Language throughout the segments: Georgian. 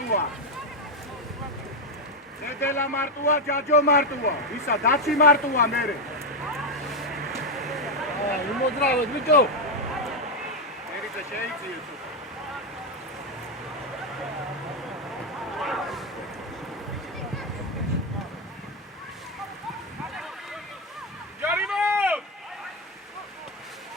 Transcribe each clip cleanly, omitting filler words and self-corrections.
მარტოა. დედელა მარტოა, ჯაჯო მარტოა. ისა დაცი მარტოა მერე. იმოძრავეთ, ბიჭო. მერე შეიძიეს.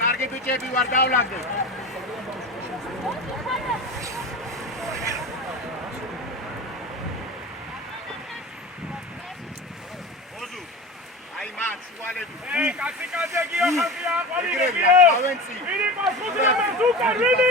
კარგი ბიჭები ვარ დავლაგდე. ოზუ, აი მან შუალები. კაციკაძე გიო ხალხია, ყვავილებიო. ვინი მასხუთნა მე ზუკარ, ვინი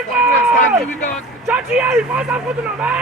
ყავს? ჩაჩი აი მასხუთნა მე.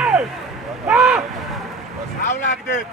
დავლაგდეთ.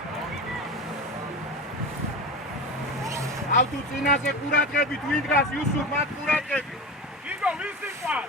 აუ თუ წინაზე ყურადღებით ვინ დგას იუსუფ მათ ყურადღებით. გიგო ვინ სიყვარ?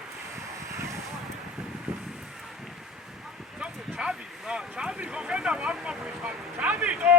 ჩადი, რა, ჩადი ხო ხედავ არ მოგვის ხარ. ჩადი თო.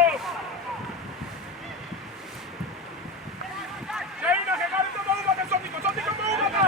შეინახე გარეთ მოუბადა სოტიკო მოუბადა.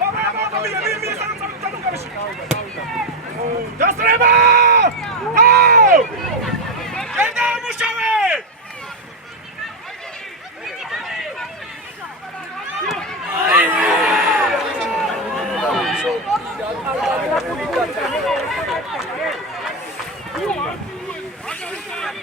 ბაბა მი სანამ გამიში. დასრება! აუ! ხედა მუშავე!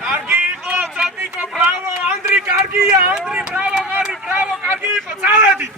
კარგი იყო, ცოტიკო, ბრავო, ანდრი, კარგია, ანდრი, ბრავო, კარგი იყო, წავედით.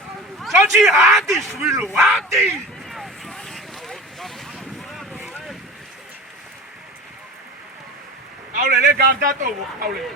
ჩოჩი, ადი, შვილო, ადი. ყავლელე გარდატოვო, ყავლელე.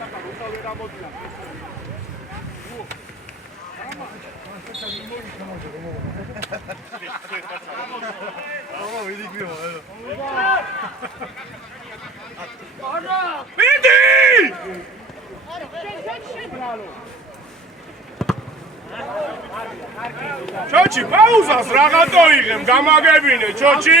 ჩოჩი, პაუზას რაღაცო იღებ, გამაგებინე, ჩოჩი.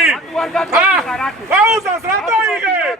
პაუზას რატო იღებ?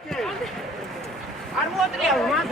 არ მოატრია, მანდ.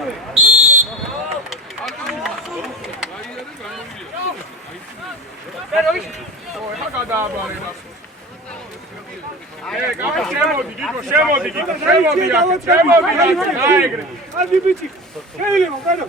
ეხა გადააბარე რას. შემოდი, გიგო, შემოდი. აიგრე. ადი ბიჭი. შეიძლება, გადო.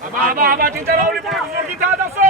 აბა, ჭინჭარაული გითაა დასო.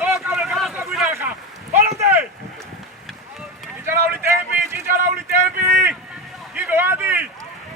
სოკავე გამოსაგვიდა ხა. ბოლომდე. ჭინჭარაული ტემპი. გიგო, ადი.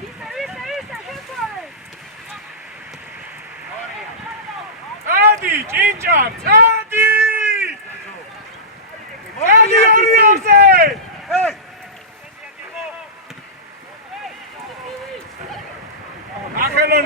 ისა, შეფორე. ადი, ჭინჭარ, ადი. ადი ორიოზე.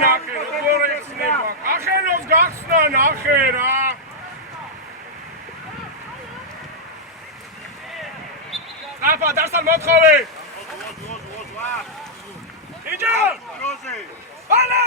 ნახე, როგორ ეცნება. ახენოს გახსნა, ნახე რა. Rafa, darsan მოთხოვე. იჯო! ბალე!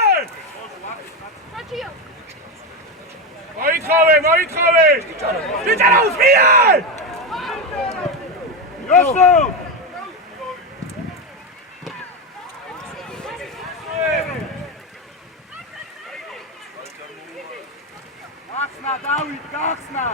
მოითხოვე. ჭიჭარა უსმიე! იოსო! გახსნა, დავით, გახსნა!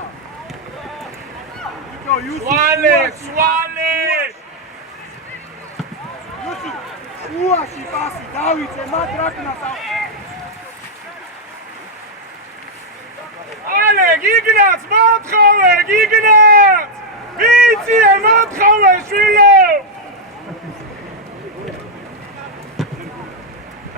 სვალე! იუსი, შუაში პასი, დავიცე, მათ რაკნას. ალე, გიგნაც, მოთხოვე, გიგნაც! ვიციე, მოთხოვე, შვილო!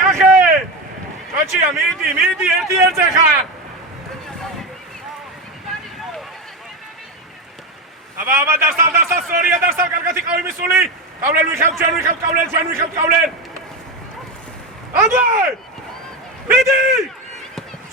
კახე! ჩოჩია, მიდი, ერთი ხარ! აბა, დასალ, სორია, კარგად იყავი მისული. კავლელ ვიხევ, ჩვენ ვიხევ. ანდვე! მიდი!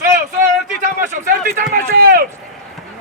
ერთი თამაშობს!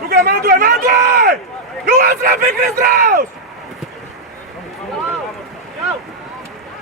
უგრამ ანდვე! ნუ აზრა ფიქრის დროს!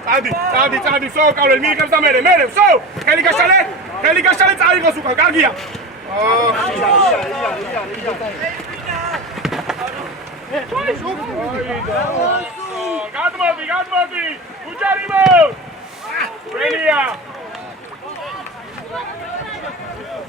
წადი, სო კავლენ მიიღებს და მე, სო! ხელი გაშალე, წაიღოს უკან, კარგია. გადმოდი, უჯარიმო! ველია!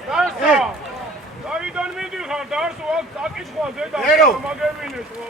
დასა! დავიდან მიდიხარ, დარსო, აკიცხვალ დედა, მაგებინეს ხო?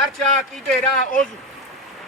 არჩა კიდე რა, ოზუ.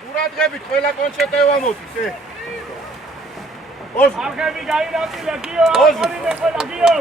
ყურადღებით ყველა კონცერტევა მოდის, ოზუ. არხები გაირაფილა, გიო, აკონიმე ყველა, გიო.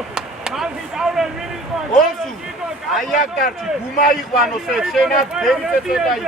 ხალხი წავლენ მიიღო. ოზუ. აი აქ დარჩი, გუმა იყვანოს შენად დევიცე ცოტა იქ.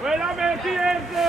ყველა მეთი ერთზე.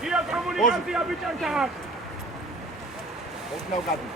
გიო კომუნიკაცია ბიჭებთან. ოდნავ გადი.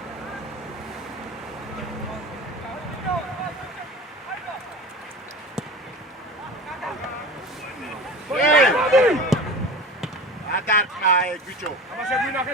ადარხა ეგ ბიჭო. აბა შეგვინახე.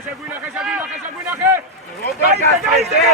გაიგე.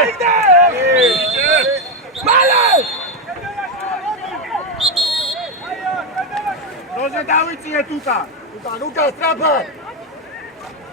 მალე! როზე დავიწიეთ უკან. უკან სტრაფა.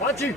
ბაჭი.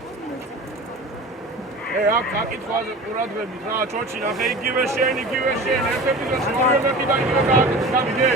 აქ საკითხვაზე ყურადღებით რა, ჩოჩი ნახე იგივე შენ, ერთ ეპიზოდში მომენტი და იგივე გავიგე.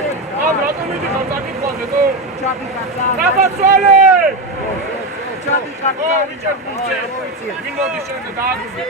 რატომ მიდიხარ საკითხვაზე, თო? ჩაპი ხარცა. დაბაცვალე! ჩაპი ხარცა. ვიჭერ. ვინ მოდის შენზე დააგდე?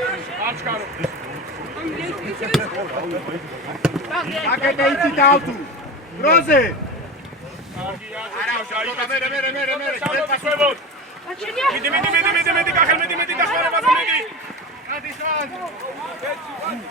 აჩქარო. აკეთე იცი დავთუ. როზე. მიდი, კახელ, მიდი, დახმარებაზე მიდი.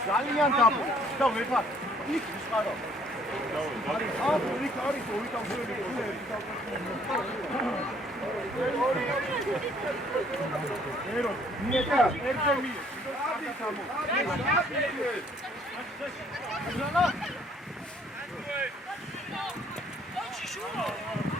ძალიან დაბო. და ვეფარ. იქ ვისყარო.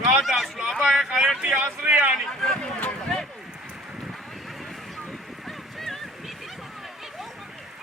გადასვლა, აბა ეხა ერთი აზრიანი.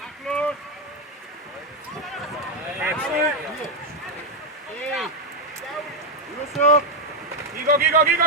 ახლოს.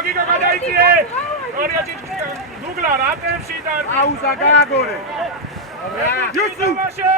გიგო გადაიწიე. ორიაჭი დუგლა რა ტემპში და აუზა გააგორე. იუსუ მაშე.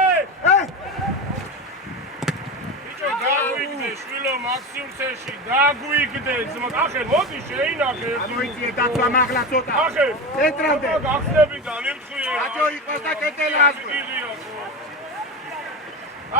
დაგვიგდე შვილო მაქსიმუსში დაგვიგდე ახერ მოდი შეინახე გამოიწიე დაცვა მაღლა ცოტა ახერ ცენტრამდე გახსნები და მივხვიე აჯო იყოს და კეთელა ასვე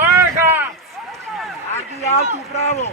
ახა აგი ალტუ ბრავო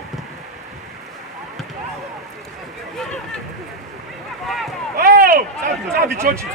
წადი ჩოჩი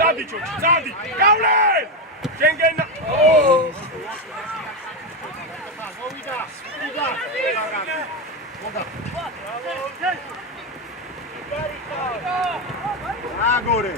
გავლენ შენგენ აგორე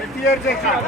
ერთი ერთზე ხარ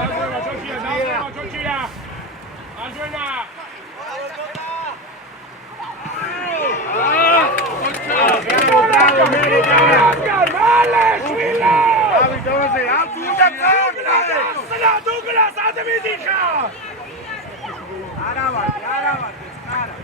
ჩოჩია აჯვენა ბრავო მერე მალე შვილო ავი დოზე ალტუ უნდა წააგდე დუგლას ადმიდიხარ არა ვარ ეს არა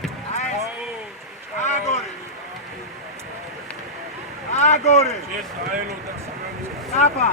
აგორე ეს აელოდა სანამ აბა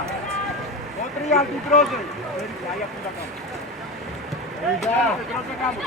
მოტრიალდი დროზე აი აქ უნდა გამო დროზე გამო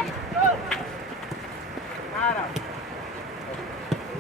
არა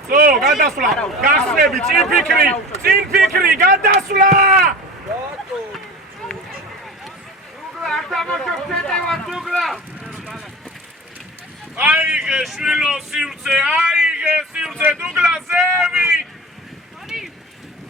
სო გადასვლა გახსნები წინ ფიქრი გადასვლა დუგლა არ დამოჩობ ცეტევა დუგლა აიღე შვილო სივრცე დუგლა ზევი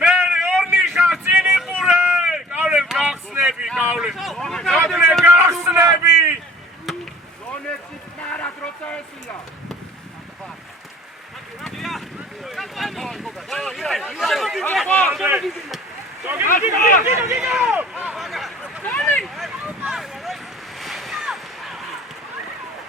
მერე ორნი ხარ წინ იყურე გავლენ გახსნები ზონეცით ნარა დროცა ესია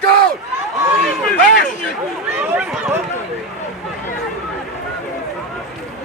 Go!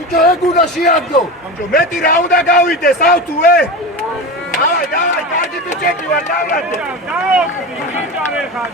Იცი ეგუნა შეაგდო. ამჯო მეტი რა უნდა გავიდეს ავთუე? დავაი, კარგი ბიჭები ვარ, დავადე. დაუხდი, ჭიჭარე ხარ,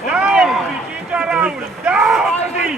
დაუხდი.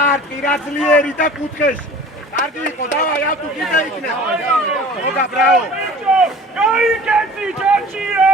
არტი რა ძლიერი და კუთხეში. კარგი იყო, დავაი, ავტო კიდე იქნება. მოგა, ბრავო. გაიგეცი, ჩაჩია!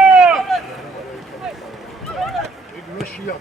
ეგრეშია.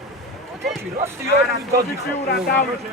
პოზიციურად დავუშვე.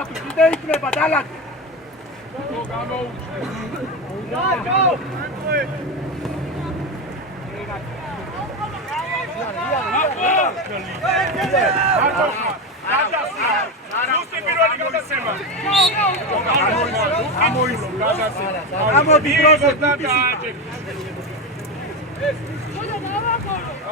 ავტო კიდე იქნება, დალაგე.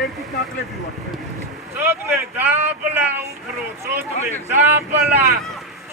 ერთით ნაკლები ვარ. ცოტნე დაბლა უფრო, ცოტნე დაბლა.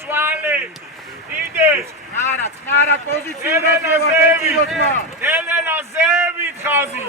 სვალი. იდე. ნარა პოზიციურად ევარ. დელელა ზევით ხაზი.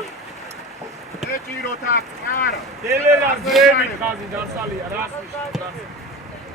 ეჭიროთ აქ, ნარა. დელელა ზევით ხაზი დასალია, რას ნიშნავს?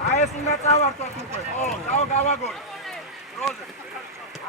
აი ეს უნდა წავართოთ უკვე. ო, გავაგორი. როზე.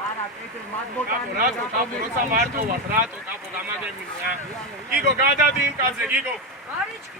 არა, კიდე მადმოტანი. რატო კაპო როცა მარტო ვარ, რატო კაპო გამაგებინე? გიგო გადადი იმ კაცზე, გიგო. არიჩქი.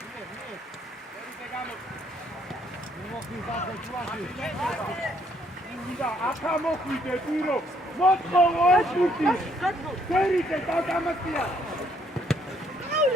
უნდა აკა მოხვიდე პირო. მოთხოვო ეს ფუტი. ფერიტე დაგამატია.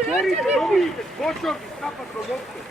ფერიტე მოვიდე. ბოშოგი კაპატრო მოხდე.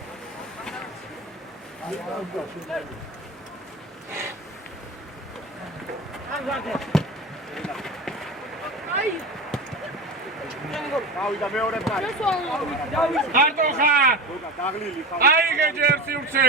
აი. დავიდა მეორე პარი. მარტო ხარ. დაღლილი ხარ. აიღე ჯერ სივრცე.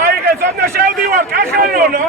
აიღე ცოტა შევდივარ, კახალონო.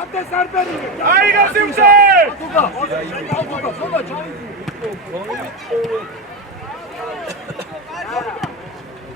აბა სარბერი. აიღე სივრცე.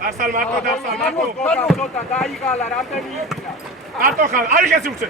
დასალ მარტო, დასალ მარტო. ცოტა დაიღალა, რამდენი იქნა. მარტო ხარ, აიღე სივრცე.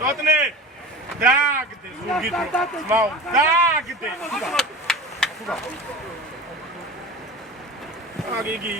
ცოტნე დაგდე ზურგით მაუ დაგდე აგიგი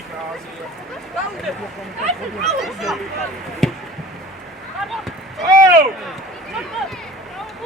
ო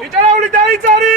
იჭარაული დაიწარი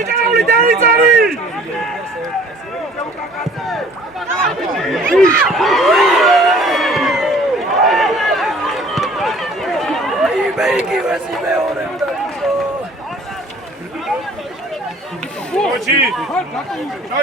იჭარაული დაიწარი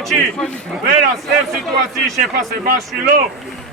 ჩოჩი, ვერ ასწრებ სიტუაციის შეფასება, შვილო.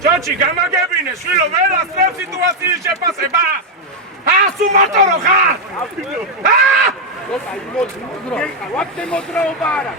ჩოჩი, გამაგებინე, შვილო, ვერ ასწრებ სიტუაციის შეფასება. სულ მარტო რო ხარ? ვაფშე მოძრაობა არა.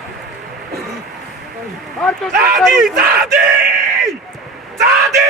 წადი!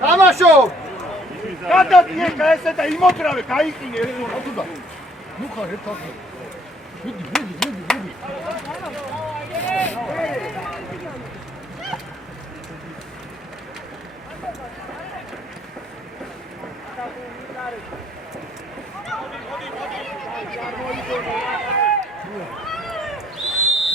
დამაშო! გადადიე ესე და იმოძრავე, გაიყინე ეს თუდა. ნუ ხარ ერთად. მიდი.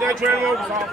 და ჩვენ მოვსავ.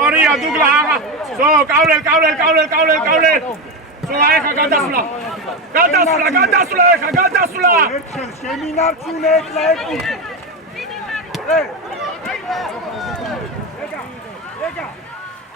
ორია დუგლა აღა. სო, კავლელ. სო, აიხა გადასვლა ეხა, გადასვლა. ერთხელ შემინარჩუნე ეხლა ეკუთი. ეგა.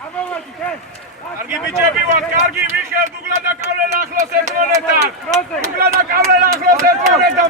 ამოვადი ჩვენ. კარგი ბიჭები ვართ, კარგი მიხელ დუგლა და კავლელ ახლოს ერთმანეთთან.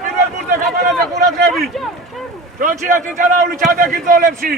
პირველ ბურთზე გამარაზე ყურადღებით. ჩონჩია ჭიჭარაული ჩადექი ძოლებში.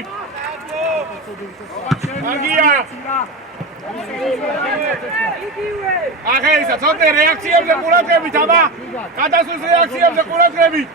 კარგია. ახლა ისა ცოტა რეაქციებზე ყურადღებით, აბა. გადასვლის რეაქციებზე ყურადღებით.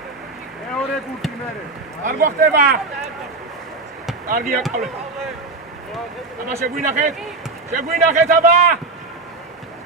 მეორე გუნდი მერე. არ გვახტება. კარგია ყავლე. აბა შეგვინახეთ. შეგვინახეთ აბა.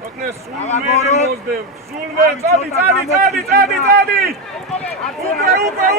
ოტნე სულმე მოსდე. სულმე წადი.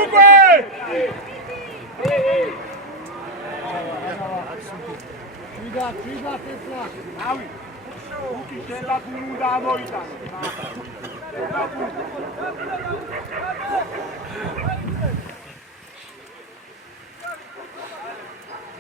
უკვე. Čuda tesla. Avi. Uki šenda punu da amorita.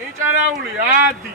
იჭარაული, ადი.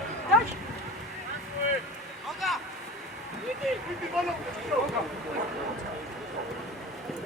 ოგა. Uki bolo.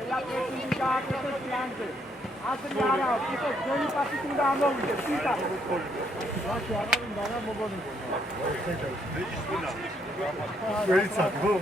Ela precisa que plante. Asli ara, isso goli pasi tunda amorita. Sita. Başı aranın bana mobanı. Verica, go.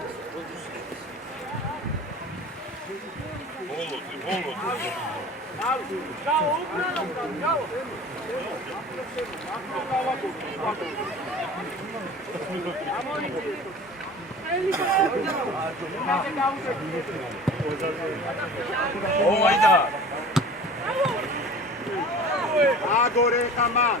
Agore taman.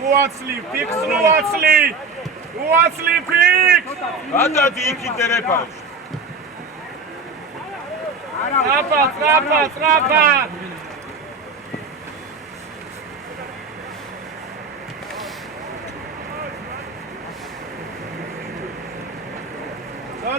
უაცლი, ფიქს უაცლი. უაცლი ფიქს. გადადი იქიტერება. Ტრაპა.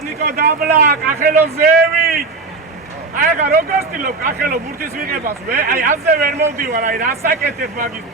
ნიკო დაბლა, კახელო ზევით. აი ახლა როგორ სტილობ კახელო ბურთის ვიღებას მე? აი ასე ვერ მოვდივარ, აი რასაკეთებ მაგის?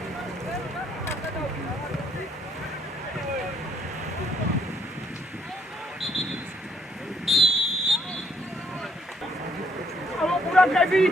ურაგები.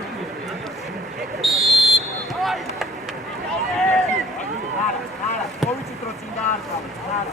არა, მოვიცით რომ წინ დაარქავთ, არა.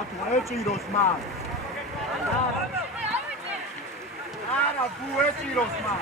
ატუ ეჭიროს მან. არა, ბუ ეჭიროს მან.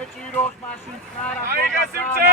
ეჭიროს მაშინ არა. აი გასიმჩე.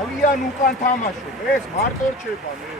ალიან უკან თამაშობ, ეს მარტო რჩება მე.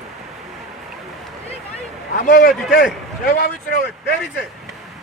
ამოვედით, შევავიწროვეთ, ბერიძე.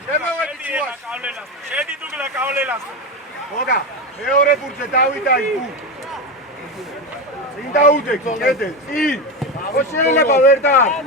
შევავედით შუაში. შედი დუგლა კავლელას. მოგა, მეორე ბურთზე დავიდა ის ბუ. წინ დაუდე, კედელ, წინ. ხო შეიძლება ვერ დაარქვა.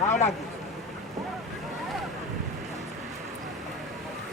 დავლაგე.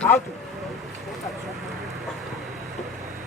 აუტ.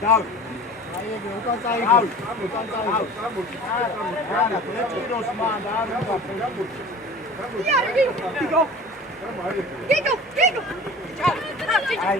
დავ. აი ეგ უკან წაიგო. უკან წაიგო. არა, ეჭიროს მან და არ უნდა პროგრამული. გიგო. აი.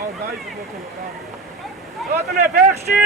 აუ დაიწყო. ოტნე ფეხში.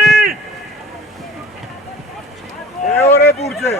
მეორე ბურთზე.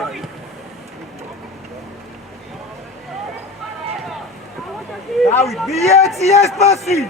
დავით, მიეცი ეს პასი.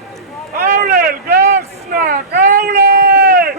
ყავლელ, გახსნა, ყავლელ.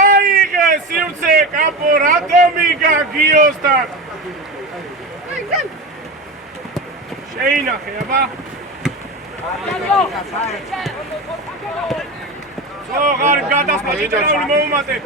აიღე სივრცე კაპო რატომი გაგიოსთან. შეინახე, აბა. ზოღარ გადასმა იჭრაული მოუმატე.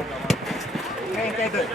კედელ.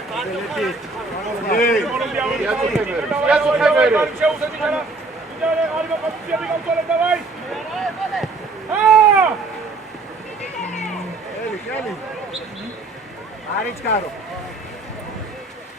არის გარო.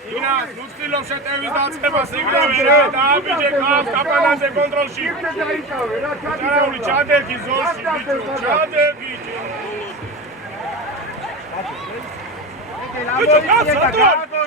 იგნას, ნუ ცდილობ შეტევის დაწყებას იგნევე რა, დააბიჯე კავს კაპანაზე კონტროლში. ჭარაული ჩადერგი ზოლში, ბიჭო, ჩადერგი. ბიჭო,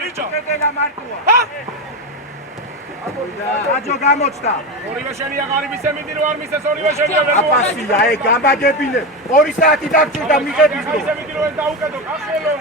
ბიჭო. აჯო გამოჩნდა. ორივე შენია ღარიბის ემიდი რო არ მისეს ორივე შენია ვერ აფასია, გამაგებინე. 2 საათი დაგჭირდა მიღების დრო. ემიდი რო ეს დაუკეთო, კახელო.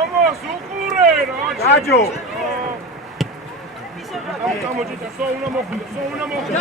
ამას უყურე რა. აჯო. გამოჭიტა, სო უნდა მოხვიდე.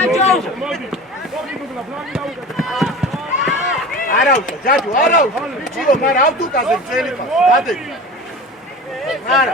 აჯო. მოდი. მოდი გუგლა, ბლანკი დაუკეთო. არაუშა, ჯაჯო, არაუშა. ბიჭიო, მაგრამ ავტუკაზე ძელი ხარ. დადეგი. არა.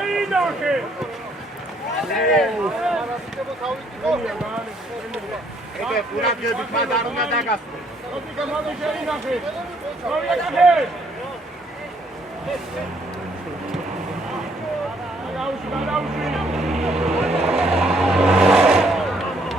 ეგ ყურადღებით მათ არ უნდა დაგასწრო.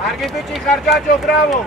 კარგი ბიჭი ხარ ჯაჯო, ბრავო.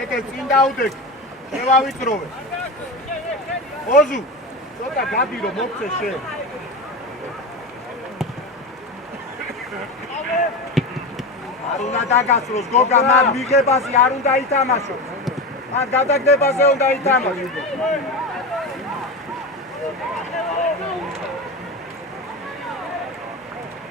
ეგ წინ დაუდეკ. შევავიწროვე. ოზუ, ცოტა გადირო მოგცე შენ. არ უნდა დაგასროს გოგა, მან მიღებაზე არ უნდა ითამაშოს. მან გადაგდებაზე უნდა ითამაშოს.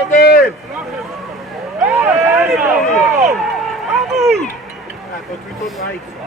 ედენ! აკო თვითონ აიცა.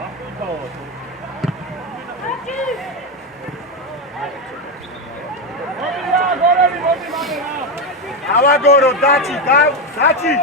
ავაგორო დაჩი, დაჩი.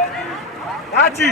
დაჩი.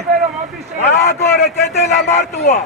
აგორე კედელა მარტოა.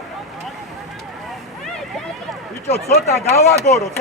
ბიჭო, ცოტა გავაგოროთ,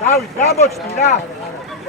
დავით, გამოჩნდი რა.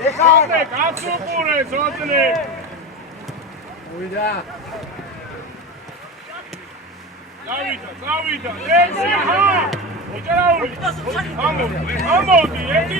ეხა გაცუყურე ზოწლი. უიდა. დავიდა. ეცია ხა. იჭრაული. ამოდი, ერთი.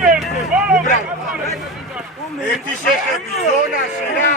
ერთი შეხები ზონაში რა.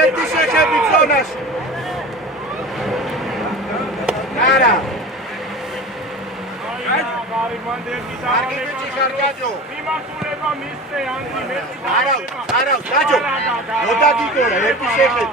ერთი შეხები ზონაში. არა. კარგი ბიჭი ხარ ჯაჯო. მიმართულება მისცე ანტი მეტი. არა, ჯაჯო. მოდაგიგორა ერთი შეხები.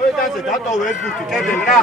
ოედაზე დატოვე ეს ბურთი, კედელ რა.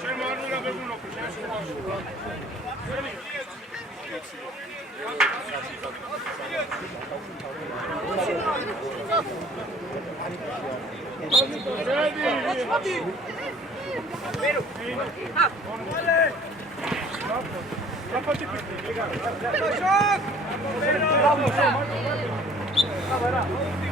შენ მარულა ბეგუნო, შენ შევაშო.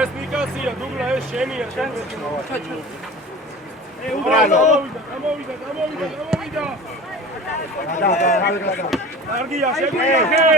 ეს მიკასია, დუბლა ეს შენია, შენ გამოვიდა. კარგია, შემიგახე.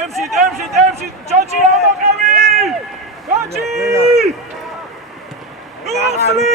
ემში, ჩოჩი ამოყევი! ჩოჩი! ნუასლი!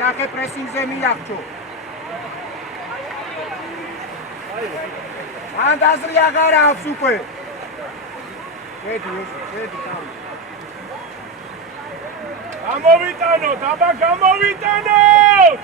ნახე პრესინგზე მიაღწო. ანდაზრი აღარ აქვს უკვე. შედი თავი. გამოვიტანოთ, აბა გამოვიტანოთ!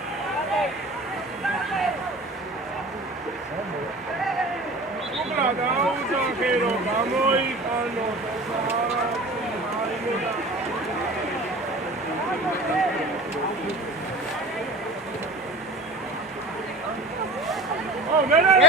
უკლა დაუძახერო, გამოიყანოთ.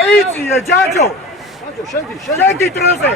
ეიცია ჯაჯო. შედი დროზე.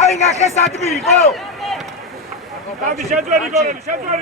აი ნახე სადმი იყო. დადი შეძვერი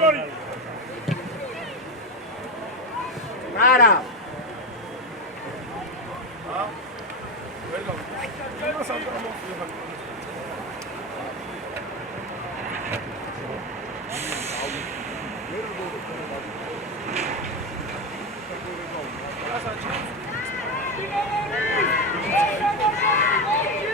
გოლი. არა.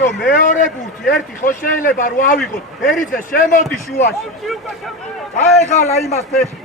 ბიჭო, მეორე ბურთი, ერთი ხო შეიძლება რო ავიღოთ. ფერიძე შემოდი შუაში. გაეღალა იმას ფეხი.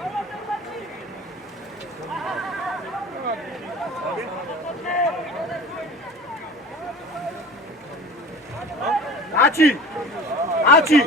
აჩი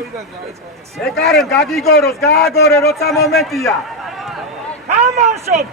ეკარემ გაგიგოროს, გააგორე, როცა მომენტია. თამაშობ!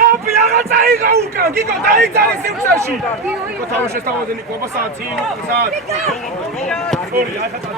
ტრაპი აღაცა იღო უკან, გიგო დაიძარი სივრცეში. გიგო თამაშეს თავადენი კვებასაა ცილ საათ. ორი ახლა.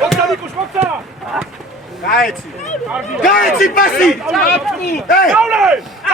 მოხდა ნიკუშ, მოხდა. გაეცი პასი. გავლე!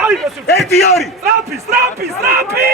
აიღო სივრცე. 1-2. ტრაპი!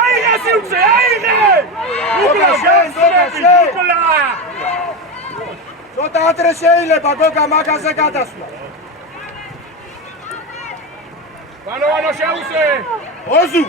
აიღე სივრცე, აიღე! უკლა შენ! ცოტა ადრე შეიძლება გოგა მაგაზე გადასვლა. ვანო შეუსე! ოზუ!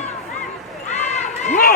ნო!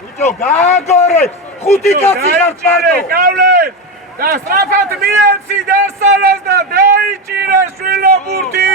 ბიჭო, გააგორე! ხუთი კაცი ხარ პარტო! გავლე! და სწრაფად მიეცი დასალას და დაიჭირე შვილო ბურთი!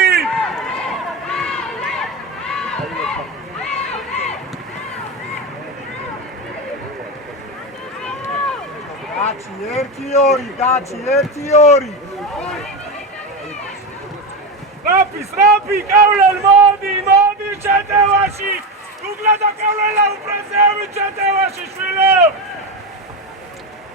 გაჩი 1-2, გაჩი 1-2. სრაფი, გავლენ, მოდი შეტევაში! უკლა და გავლენა უპრესეები შეტევაში, შვილო!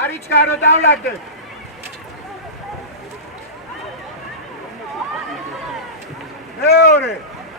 არიჩკარო დავლაგდე. მეორე.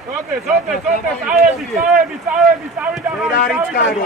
ზოდე, წავედი, წავიდა. არიჩკარო.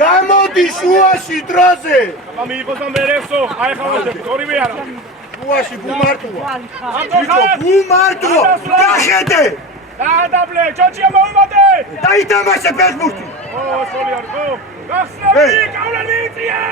გამოდი შუაში დროზე. აბა მიიღოს და მერესო, აი ხავდები, ორივე არა. შუაში ბუმარტოა. ბიჭო, ბუმარტოა. გახედე. დაადაბლე, ჩოჩია მოიმატე. დაითამაშე ფეხბურთი. ო, სოლი არ ხო? გახსნები, გავლენი იწიე.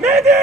მედი!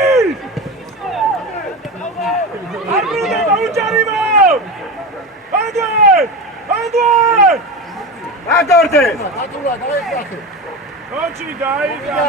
არ ბრუნდა დაუჭარიმო! ანდვე! აკორდე! ჩოჩი დაიდა.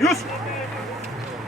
იუს!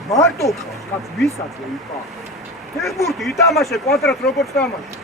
მარტო ხავს, კაც ვისაც ეიპა. ფეხბურთი ითამაშე კვადრატს როგორც თამაში.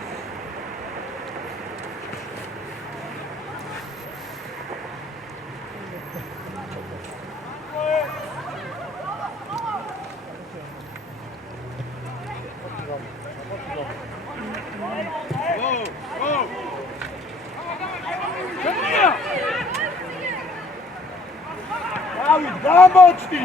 გამოჩდი!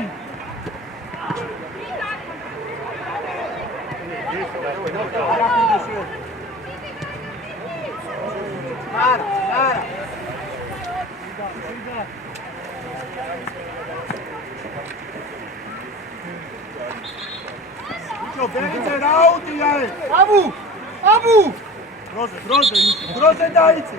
დროზე დაიცი.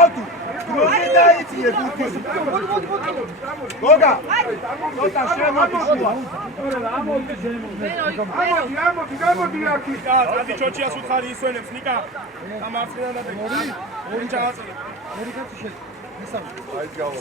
ავტუ, დროზე დაიციე ბურთი. გოგა, ცოტა შემოდი შუა. გამოდი აქ. დადი ჩოჩიას უთხარი ისვენებს ნიკა. ამ არციდან და ორი ჩავაწოდე. ორი კაცი შე. მესამე. აი გავა.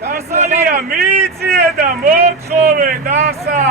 დასალია მიიწიე და მოთხოვე დასა.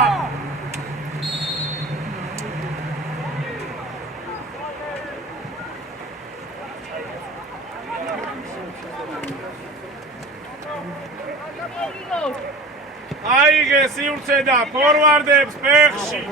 აიღე სივრცე და ფორვარდებს ფეხში.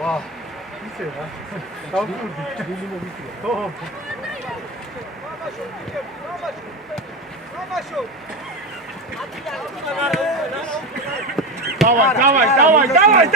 ვა, ისე რა.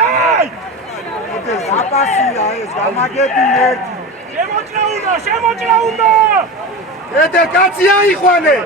დავაი! აპასია ეს, გამაგებინე ერთი. შემოჭრა უნდა! ედე კაცი აიხვანე!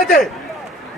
ედე!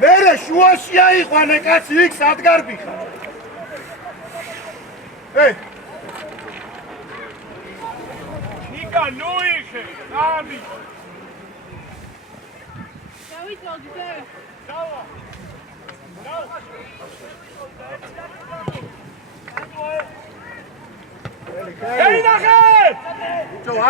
მერე შუაში აიხვანე კაცი იქ სადგარბი ხარ. ნიკა ნუიხე, ამი.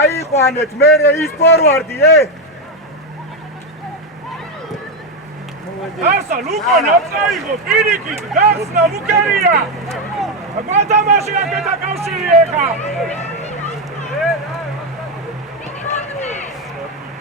აიყვანეთ მერე ის ფორვარდი დასა ლუკო ნაცაიღო პირიქით გახსნა მუკერია გვათამაში აკეთა კავშირი ეხა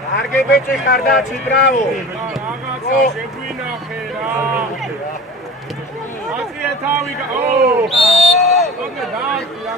კარგი ბეჭი ხარ დაჩი ბრავო რაღაცა შეგვინახე რა აწია თავი ოკე დააკი რა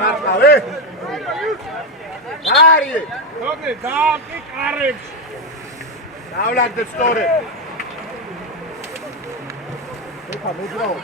მარტავე არი ოკე დააკი კარებს დავლაგდეთ სწორედ ეხა მოძრაო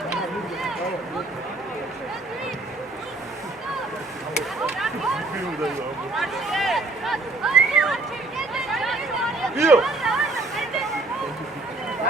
იო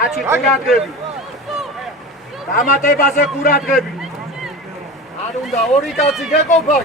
აჩი ყურადღები დამატებაზე ყურადღები არ უნდა ორი კაცი გეყოფა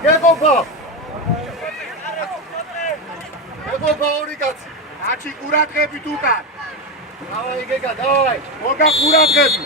ორი კაცი აჩი ყურადღებით უკან დავაი გეგა დავაი მოგა ყურადღები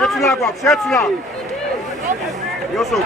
შეცვლა გვაქვს, შეცვლა. იოსო.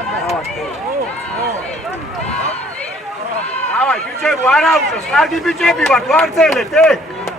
დავაი, ბიჭებო, არ აუწევს, კარგი ბიჭები ვართ, ვარძელეთ,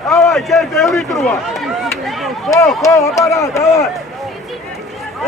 დავაი, ჩვენ ბევრი დროა. ხო, აბარა, დავაი.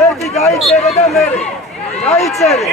ერთი გაიწერე და მერე. გაიწერე.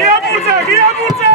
გიაბურძე!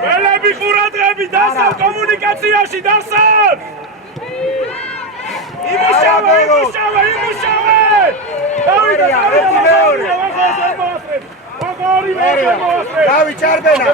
ველები ყურადღები დასალ კომუნიკაციაში დასალ! იმუშავე! დავიდა! დავი ჩარბენა!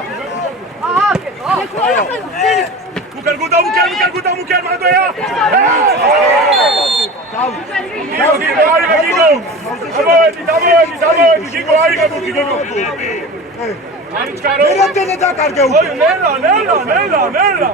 მუკერ მანდოია! დავოედი, გიგო, აიღებო, გიგო! მე რამდენი დაკარგე უკვე? ნელა!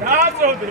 დააწოდე.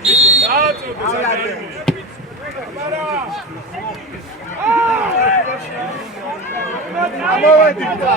ამოვედი და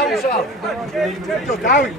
აუშავ. დავი,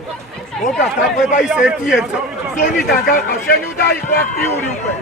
მოგა დაყვება ის ერთ-ერთი. ზონიდან გაყავ, შენ უნდა იყო აქტიური უკვე.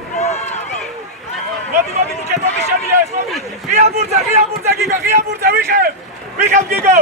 მოდი შემია ეს მოდი. ღიაბურძე ვიხებ გიგო.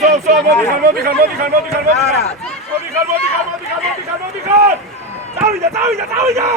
სო მოდი ხარ. მოდი ხარ. წავიდა.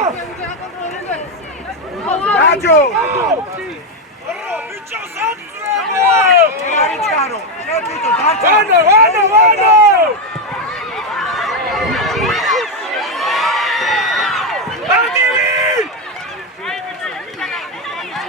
გაჯო. ბიჭო საძრე. არიჩარო. შენ თვითონ დარჩა. ვანო.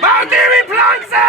მარტივი ფლანგზე!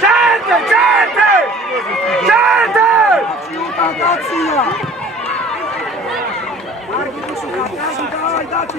ჩერტე! კაცია! არ გუშუხა, დაჩი.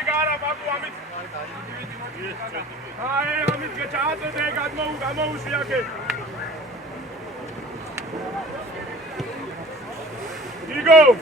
ეგარა ბაბუ ამით. ამით გაჩააწოდე გამოუშვიაკე. გიგო გიგო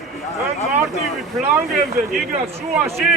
მარტივი ფლანგებზე გიგრას შუაში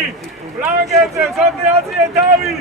ფლანგებზე სოციაციე თავი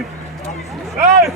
აი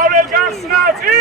ავრე გახსნა წი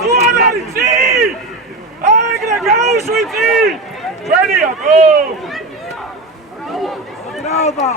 თუ არ არის წი აიგრე გაუშვიცი ჩვენია გო Brava!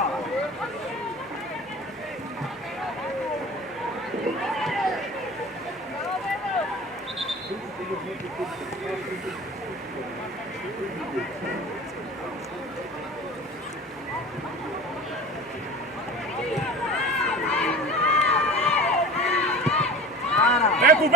Beku,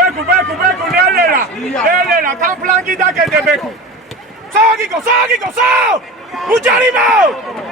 Nelena, tam planki da che te Beku. Sagigo, so! Ujarimo!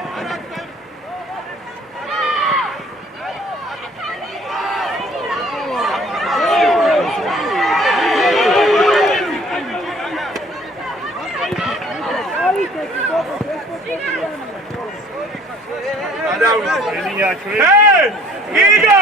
Hey! Gigo!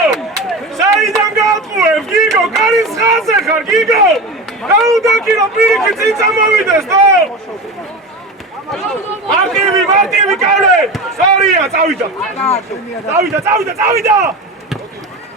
Saidam gapruev, Gigo, karis khaze khar, Gigo! Gaudakiro piriki tsitsa movides, no! Mativi, kavle! Sorry-a, წავიდა!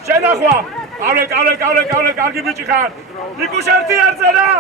შენახვა! კავლე, კარგი ბიჭი ხარ! ნიკუშ ერთი რა!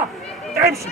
ტემში!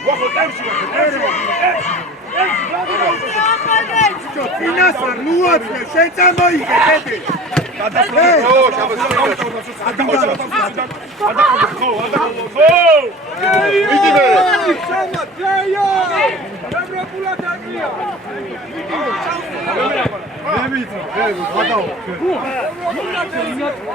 Finasar, nuatsne, შენ წამოიგე, დედი!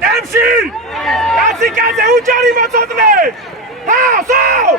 Temshi! Kaze, ujarimo moțodne! Ha, so!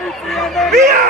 Mie!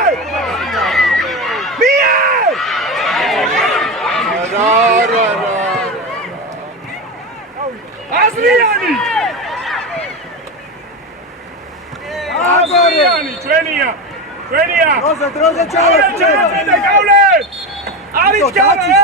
Asliani, ჩვენია! დროზე ჩავე! გავლე! არის გავლე!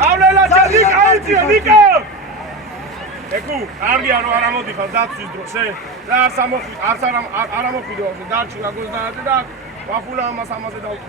გავლე ლაჩი, ნიკო! ეკუ, კარგია რომ არ ამოდიხარ დაცვის დროს, და არ ამოხვიდო, დარჩი გაგოზდაადე და ვახულა ამაზე დავკო.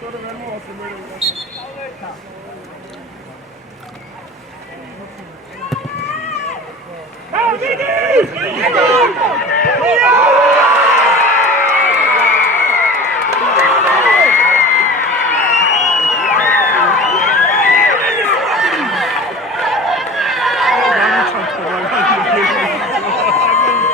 თორე ვერ მოასე მე.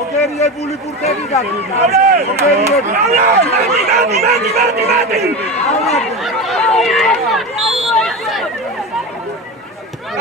ოგერიებული ბურთები გაგვიდა.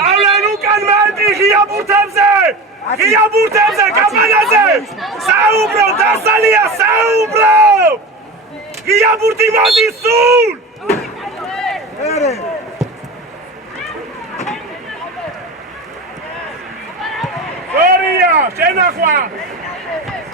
Avlen ukან მეტი ღია ბურთებზე, კაპანაზე! საუბრო, დასალია, საუბრო! ღია ბურთი მოდის სულ! ერე Sorry-a, შენახვა!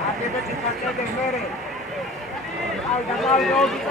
აგებეთი ხარჭადე მერე.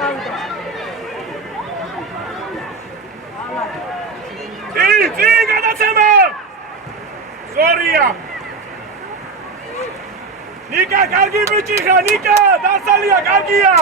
ავდა. წი, გადაცემა! Sorry-a! ნიკა, კარგი ბიჭი ხარ, ნიკა, დასალია, კარგია!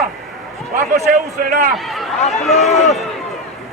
ვახო შეუსე რა! ახლოს!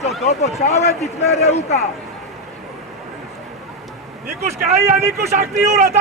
დობო, ჩავედით მერე უკა! ნიკუშ, კაია, ნიკუშ, აქტიურად!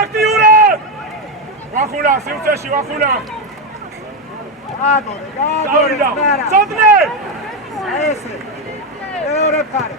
ვახულა, სივრცეში, ვახულა! გაგორე, მარა! სოდნე! ესე! მეორე ფარე!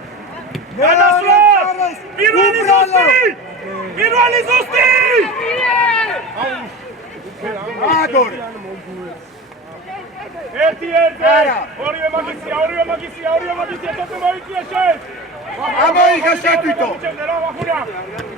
გადასვლა! პირველი ზუსტი! გაგორე! ერთი ორივე მაგისია თოთე მოიწია შენ ამოიღე შეტვიტო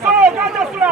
სო გადასვლა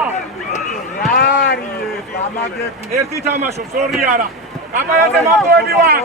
ერთი თამაშობს ორი არა კაპარაძე მარტოები ვარ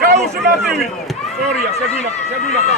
ჩაუშულატივი სორია შეგვინახე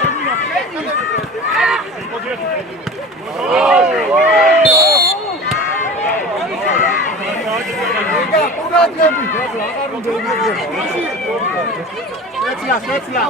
შეცლა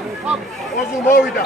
ოზუ მოვიდა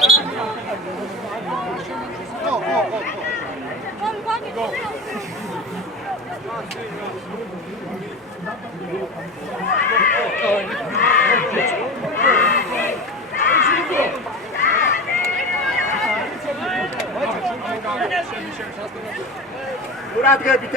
ყურადღებით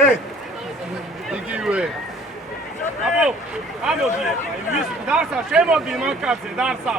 იგივე ამოდი დარსა შემოდი მანკაცე დარსა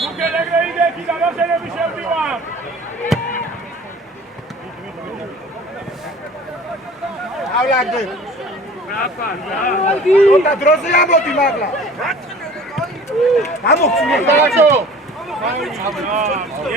მუკელეგრე იდექი და ნახელები შევდივარავლაგდე ოტა დროზე ამოდი მაგლა გამოგწუნე დააჭო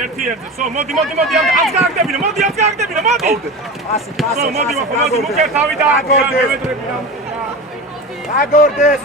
ერთი სო მოდი ამ გაგდებინე მოდი სო მოდი მუკერ თავი და აგორდეს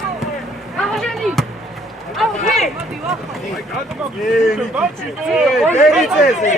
აღჟენი აუღე დერიძეზე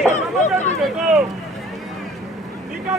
ნიკა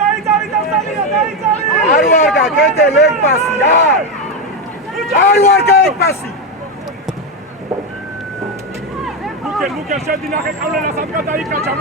დაიძარი არ ვარგა კეთე ლეგპასი არ ვარგა ეგპასი მუკერ შედი ნახე კავლენას ამკა დაიკაჩა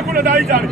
ბეკუნა დაიძარი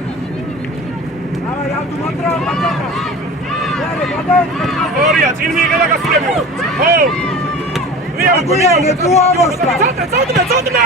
ორია წინ მიიღე და გასულებო ხო გუნიანი თუ ამოსტა წოდნე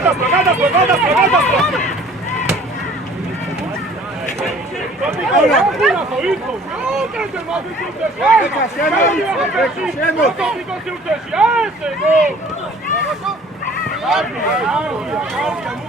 გადასწრო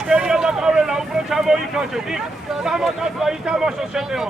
მუკერია და კავლენა უფრო ჩამოიქაჩეთ იქ სამაკაცვა ითამაშოს შეტევა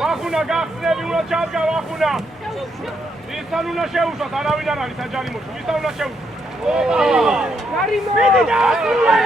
ვახუნა გახსნები უნდა ჩადგა ვახუნა ისთან უნდა შეუშვათ არავინ არ არის საჯარიმოში ისთან უნდა შეუშვათ მიდი დაასრულე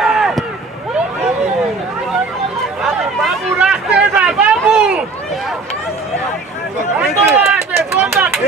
ბაბუ რა ხდება ბაბუ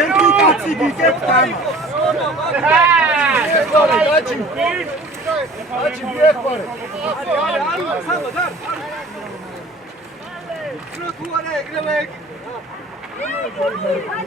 ერთი კაცი გიგებს თან Aci biekpare.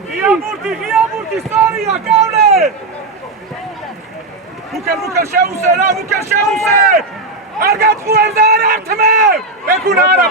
Ghiamurti, storia, Kaule! Mukar sheuse! Argat Muerzar artme! Bekunara!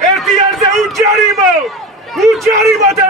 Erti yerze uccarimo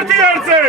erti yerze!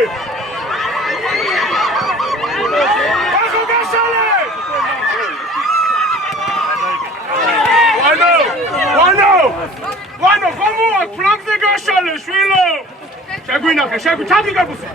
Wano, komu, flank gashale, shvilo. Sheguinake, chadi garbuse.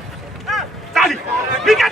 Tadi, Nika.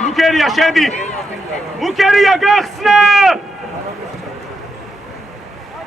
Mukeria shedi. Mukeria gaxna.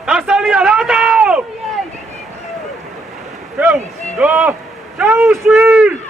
Darsalia rado. Cheushi.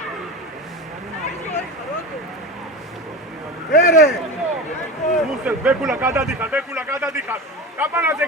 Bekula gadadikha. Kapanadze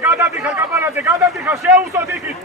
gadadikha. Sheusodiki.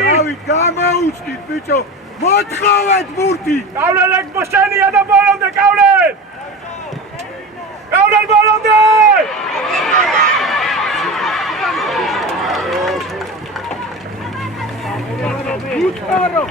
დავით გამოუჩდით ბიჭო. მოთხოვეთ ბურთი. კავლელეკ მოშენია და ბოლომდე კავლენ ბოლომდე. უთხარო.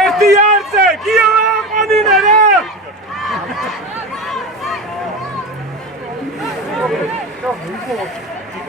ერთი არზე გიო აყონინე რა.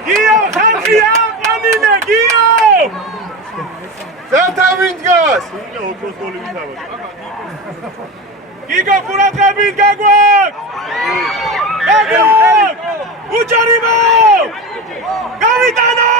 Gio, Hansi, Anine, Gio! ზეთავინ დგას. გიგო ყურადღებით გაგვაქვს! გაგვაქვს! უჯარიმო! გავიტანო!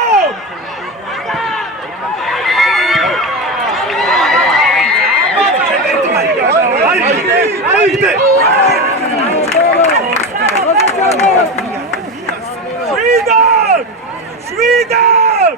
შვიდად!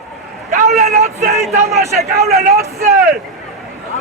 გავლენ 20-ზე ითამაშე, გავლენ 20-ზე!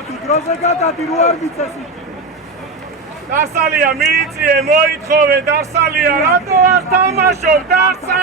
თუ დროზე გადადი რო არ მიწესი. დარსალია, მიიწიე, მოითხოვე, დარსალია, რატო არ თამაშობ, დარსა!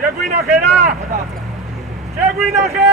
შეგვინახე რა! შეგვინახე!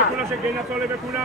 ბეკუნა შეგენაცვალე ბეკუნა.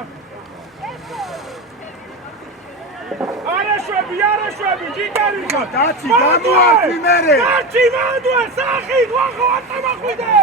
არაშვები, ჯიგარიშა. დაცი, გამოართი მერე. დაცი, მანდუე, სახი, ღვახო, ატამახვიდე.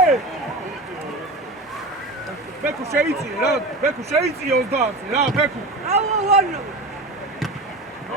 ბეკუ შეიწიე რა, ბეკუ შეიწიე 20-ზე რა, ბეკუ.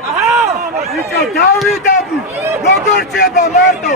აჰა! იცი დავიდაბუ. როგორ ჭება მარტო?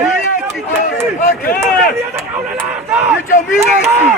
მიეცი დაცი. იცი მიეცი.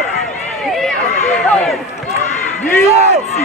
მიეცი.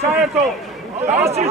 საერთო დასი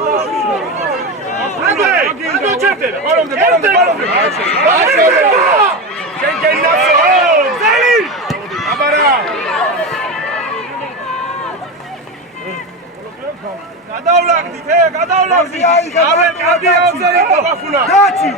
გადავლაგდით, დაცი.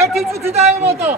ერთი წუთი დაემატა.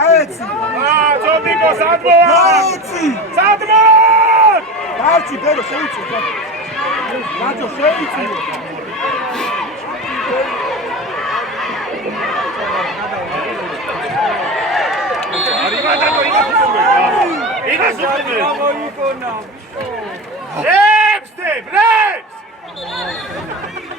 აეცი. წოდიკო სადმოა! დაუცი. სადმო! დაცი, ბერო შეიცი. რაჯო შეიცი.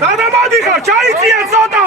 სადამოდიხარ, ჩაიწიე ცოტა!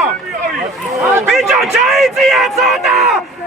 ბიჭო, ჩაიწიე ცოტა!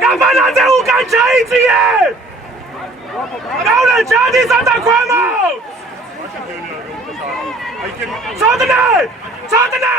კაბანაზე უკან ჩაიწიე! გავლენ ჩადი ცოტა ქვემოთ! ცოტნე!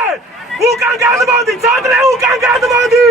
უკან გადმოდი, ცოტნე უკან გადმოდი!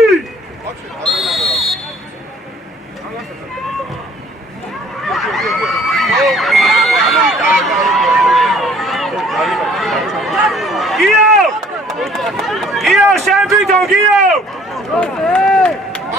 გიო, შენ თვითონ გიო!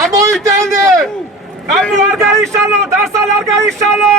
არ მოიტანე! არ გაიშალო, დასალ არ გაიშალო!